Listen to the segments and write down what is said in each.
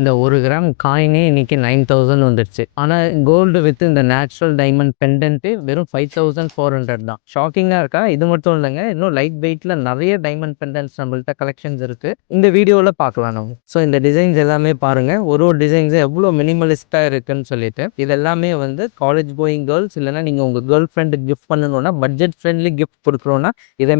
இந்த 1 கிராம் காயினே இன்னைக்கு 9000 வந்துருச்சு. ஆனா கோல்டு வித் இந்த நேச்சுரல் டைமண்ட் பெண்டன்ட் வெறும் 5400 தான். ஷாக்கிங்கா இருக்கா? இது மட்டும் இல்லைங்க, இன்னும் லைட் வெயிட்ல நிறைய டைமண்ட் பெண்டன்ட்ஸ் நம்மள்ட்ட கலெக்ஷன்ஸ் இருக்கு. இந்த வீடியோல பார்க்கலாம் நம்ம. ஸோ இந்த டிசைன்ஸ் எல்லாமே பாருங்க, ஒரு டிசைன்ஸ் எவ்வளோ மினிமலிஸ்டா இருக்குன்னு சொல்லிட்டு. இது எல்லாமே வந்து காலேஜ் கோயிங் கேர்ள்ஸ் இல்லைன்னா நீங்க உங்க கேர்ள் ஃப்ரெண்டுக்கு கிஃப்ட் பண்ணணும்னா, பட்ஜெட் ஃப்ரெண்ட்லி கிஃப்ட் கொடுக்குறோம்னா இதே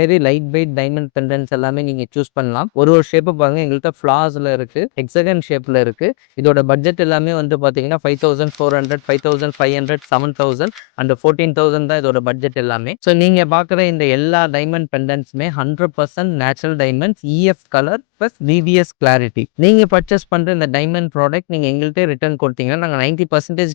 மாரி லைட் வெயிட் டைமண்ட் பெண்டன்ட்ஸ் எல்லாமே நீங்க சூஸ் பண்ணலாம். ஒரு ஷேப்பு பாருங்க, எங்கள்கிட்ட ஃபிளார்ஸ்ல இருக்கு, ஹெக்ஸகன் ஷேப்ல இருக்கு. இதோட பட்ஜெட் எல்லாமே வந்து பார்த்தீங்கன்னா 5400, 5500, 7000 அண்ட் 14000 தான் இதோட பட்ஜெட் எல்லாமே. ஸோ நீங்க பார்க்குற இந்த எல்லா டைமண்ட் பெண்டன்ட்ஸுமே 100% natural diamonds, EF colour plus VVS clarity. நீங்க பர்ச்சேஸ் பண்ற இந்த டைமண்ட் ப்ராடக்ட் நீங்க எங்கள்கிட்ட ரிட்டர்ன் கொடுத்தீங்கன்னா நாங்கள் 90%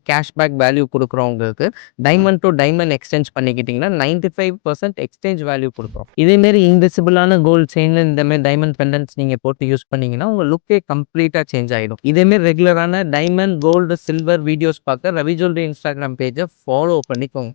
கேஷ்பேக் வேல்யூ கொடுக்குறோம் உங்களுக்கு. டைமண்ட் டு டைமண்ட் எக்ஸ்சேஞ்ச் பண்ணிக்கிட்டீங்கன்னா 95% எக்ஸ்சேஞ்ச் வேல்யூ கொடுக்குறோம். இதேமாரி இன்விசிபிளான கோல்ட் செயின் இந்த மாதிரி டைமண்ட் பெண்டன்ட்ஸ் நீங்க போட்டு யூஸ் பண்ணீங்கன்னா உங்க லுக்கே கம்ப்ளீட்டா சேஞ்ச் ஆயிடும். இதேமாரி ரெகுலரான டைமண்ட், கோல்டு, சில்வர் வீடியோஸ் பார்க்க ரவி ஜுவல்லரி இன்ஸ்டாகிராம் பேஜை ஃபாலோ பண்ணிக்கோங்க.